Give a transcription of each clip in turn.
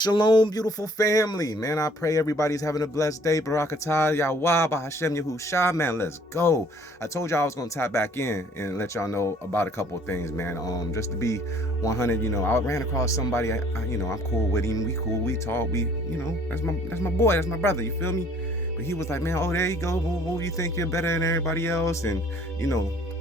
Shalom, beautiful family. Man, I pray everybody's having a blessed day. Barakatah, Yahuah, Bahashem, Yahushua. Man, let's go. I told y'all I was going to tap back in and let y'all know about a couple of things, man. Just to be 100, I ran across somebody, I'm cool with him. We cool, we talk, that's my boy, that's my brother, you feel me? But he was like, man, oh, there you go. Well, you think you're better than everybody else? And,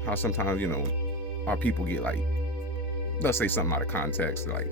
how sometimes, our people get like, they'll say something out of context, like,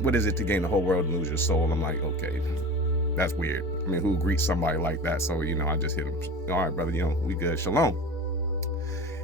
what is it to gain the whole world and lose your soul? I'm like, okay, that's weird. I mean, who greets somebody like that? So, I just hit him. All right, brother, we good. Shalom.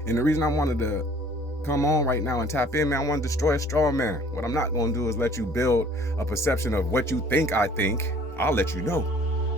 And the reason I wanted to come on right now and tap in, man, I want to destroy a straw man. What I'm not going to do is let you build a perception of what you think I think. I'll let you know.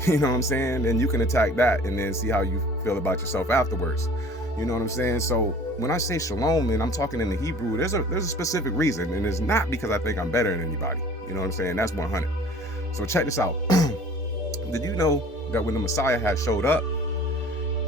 You know what I'm saying? And you can attack that and then see how you feel about yourself afterwards. You know what I'm saying? So when I say shalom and I'm talking in the Hebrew, there's a specific reason, and it's not because I think I'm better than anybody. You know what I'm saying? That's 100. So check this out. Did you know that when the Messiah had showed up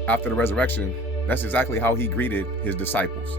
after the resurrection, that's exactly how he greeted his disciples?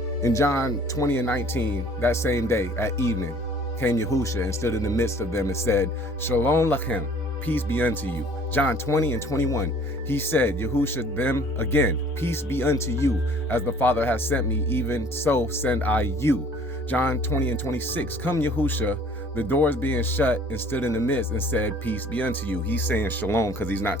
In John 20:19, that same day at evening, came Yahushua and stood in the midst of them and said, Shalom lachem, peace be unto you. John 20:21, he said, Yahushua them again, peace be unto you, as the Father has sent me, even so send I you. John 20:26, come Yahushua, the doors being shut, and stood in the midst and said, peace be unto you. He's saying shalom because he's not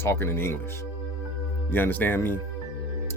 talking in English. You understand me?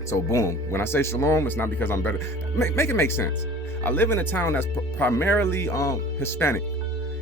So boom, when I say shalom, it's not because I'm better. Make it make sense. I live in a town that's primarily Hispanic.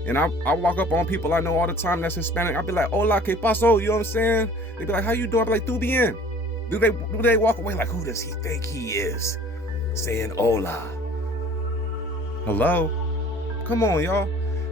And I walk up on people I know all the time that's Hispanic. I'll be like, hola, ¿qué pasó? You know what I'm saying? They be like, how you doing? I'll be like, tú bien. Do they walk away like, who does he think he is? Saying hola. Hello? Come on, y'all.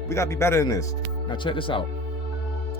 We gotta be better than this. Now check this out.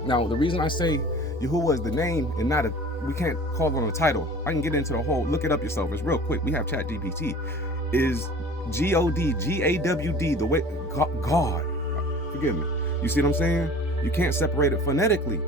Now, the reason I say Yahuah is the name and not we can't call it on a title. I can get into the whole, look it up yourself. It's real quick. We have Chat GPT. Is G-O-D, G-A-W-D, the way, God. Forgive me. You see what I'm saying? You can't separate it phonetically.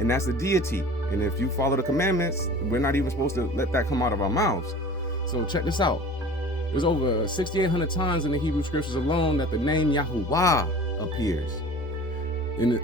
And that's a deity. And if you follow the commandments, we're not even supposed to let that come out of our mouths. So check this out. There's over 6,800 times in the Hebrew scriptures alone that the name Yahuwah appears. In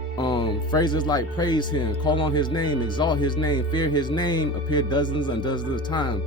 phrases like praise him, call on his name, exalt his name, fear his name appear dozens and dozens of times.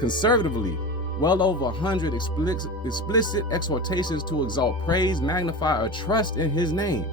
Conservatively, well over 100 explicit exhortations to exalt, praise, magnify, or trust in his name.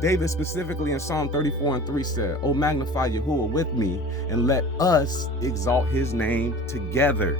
David specifically in Psalm 34:3 said, "Oh, magnify Yahuah with me, and let us exalt his name together."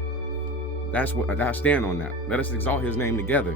That's what I stand on that. Let us exalt his name together.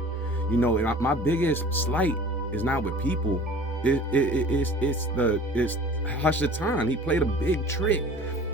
And my biggest slight is not with people. It's Hashatan. He played a big trick.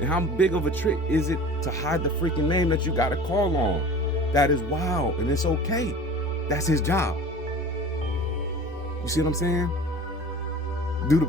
And how big of a trick is it to hide the freaking name that you got to call on? That is wild, and it's okay. That's his job. You see what I'm saying? Do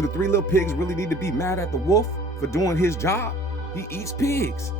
the three little pigs really need to be mad at the wolf for doing his job? He eats pigs.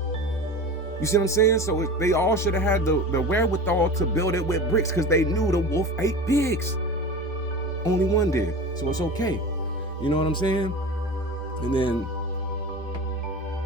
You see what I'm saying? So they all should have had the wherewithal to build it with bricks because they knew the wolf ate pigs. Only one did, so it's okay. You know what I'm saying? And then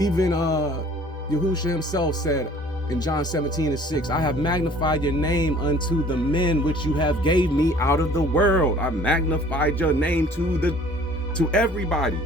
even Yahushua himself said in John 17:6, I have magnified your name unto the men which you have gave me out of the world. I magnified your name to everybody.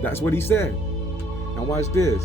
That's what he said. Now watch this.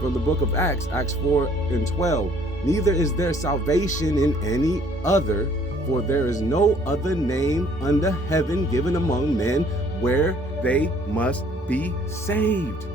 From the book of Acts 4:12. Neither is there salvation in any other, for there is no other name under heaven given among men where they must be saved.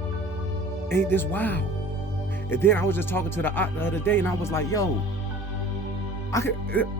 Ain't this wild? And then I was just talking to the other day and I was like, yo,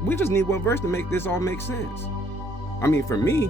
we just need one verse to make this all make sense. I mean, for me,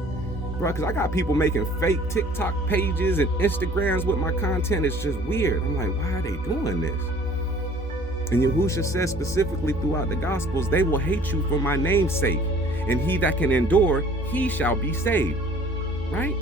bro, because I got people making fake TikTok pages and Instagrams with my content. It's just weird. I'm like, why are they doing this? And Yahushua says specifically throughout the Gospels, they will hate you for my name's sake. And he that can endure, he shall be saved. Right?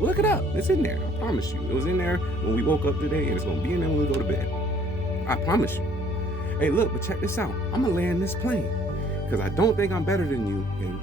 Look it up. It's in there. I promise you. It was in there when we woke up today, and it's going to be in there when we go to bed. I promise you. Hey, look, but check this out. I'm going to land this plane because I don't think I'm better than you. And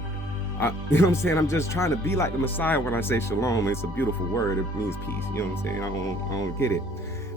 you know what I'm saying? I'm just trying to be like the Messiah when I say shalom. It's a beautiful word. It means peace. You know what I'm saying? I don't get it.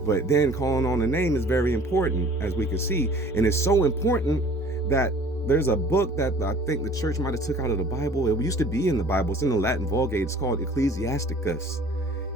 But then calling on the name is very important, as we can see. And it's so important that there's a book that I think the church might have took out of the Bible. It used to be in the Bible. It's in the Latin Vulgate. It's called Ecclesiasticus.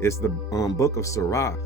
It's the book of Sirach,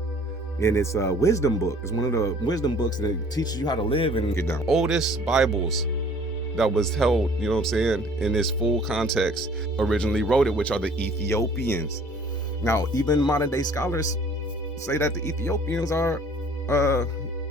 and it's a wisdom book. It's one of the wisdom books that teaches you how to live and get down. Oldest Bibles that was held, you know what I'm saying, in its full context, originally wrote it, which are the Ethiopians. Now, even modern day scholars say that the Ethiopians are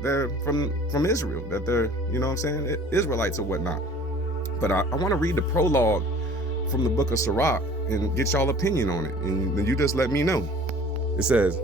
they're from Israel, that they're, you know what I'm saying, Israelites or whatnot. But I want to read the prologue from the book of Sirach and get y'all opinion on it, and you just let me know. It says,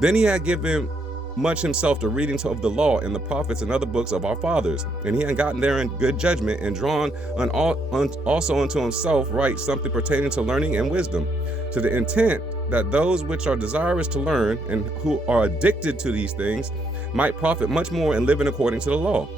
"Then he had given much himself to reading of the law and the prophets and other books of our fathers, and he had gotten there in good judgment and drawn also unto himself right something pertaining to learning and wisdom, to the intent that those which are desirous to learn and who are addicted to these things might profit much more in living according to the law.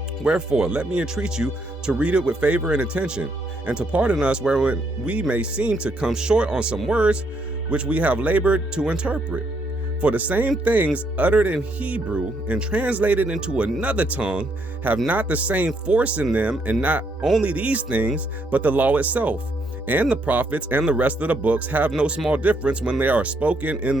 Wherefore, let me entreat you to read it with favor and attention, and to pardon us wherein we may seem to come short on some words which we have labored to interpret. For the same things uttered in Hebrew and translated into another tongue have not the same force in them, and not only these things, but the law itself, and the prophets and the rest of the books have no small difference when they are spoken in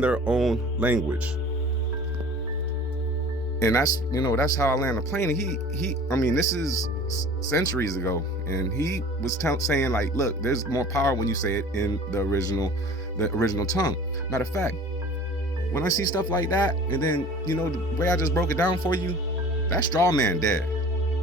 their own language." And that's, you know, that's how I land the plane. I mean, this is centuries ago, and he was saying like, look, there's more power when you say it in the original tongue. Matter of fact, when I see stuff like that, and then, you know, the way I just broke it down for you, that straw man dead.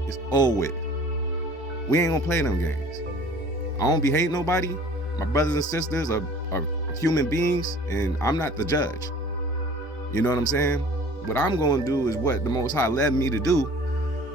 It's old with. We ain't gonna play them games. I don't be hating nobody. My brothers and sisters are human beings, and I'm not the judge. You know what I'm saying? What I'm gonna do is what the Most High led me to do,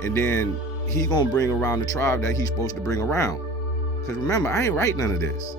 and then he gonna bring around the tribe that he's supposed to bring around. Because remember, I ain't write none of this.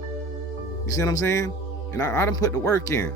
You see what I'm saying? And I done put the work in.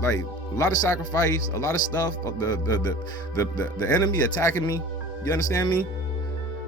Like, a lot of sacrifice, a lot of stuff, the enemy attacking me, you understand me?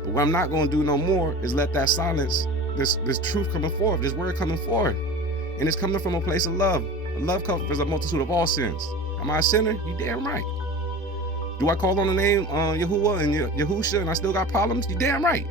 But what I'm not gonna do no more is let that silence this truth coming forth, this word coming forth. And it's coming from a place of love. Love covers a multitude of all sins. Am I a sinner? You damn right. Do I call on the name Yahuah and Yahusha and I still got problems? You damn right.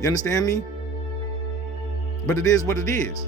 You understand me? But it is what it is.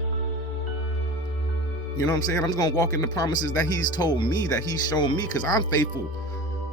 You know what I'm saying? I'm just gonna walk in the promises that he's told me, that he's shown me, because I'm faithful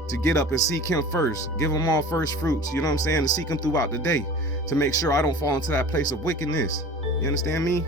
to get up and seek him first, give him all first fruits, you know what I'm saying, to seek him throughout the day, to make sure I don't fall into that place of wickedness. You understand me?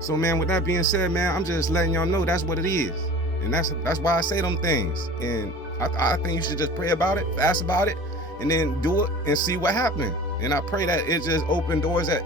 So man, with that being said, man, I'm just letting y'all know that's what it is. And that's why I say them things. And I think you should just pray about it, fast about it, and then do it and see what happens. And I pray that it just open doors that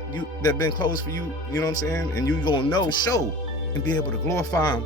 been closed for you, you know what I'm saying? And you gonna know for sure and be able to glorify him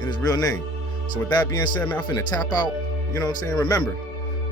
in his real name. So with that being said, man, I'm finna tap out, you know what I'm saying? Remember,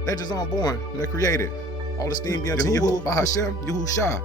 they're just unborn, they're created. All esteem be unto Yahuwah, by Hashem, Yahushua.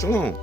Shalom.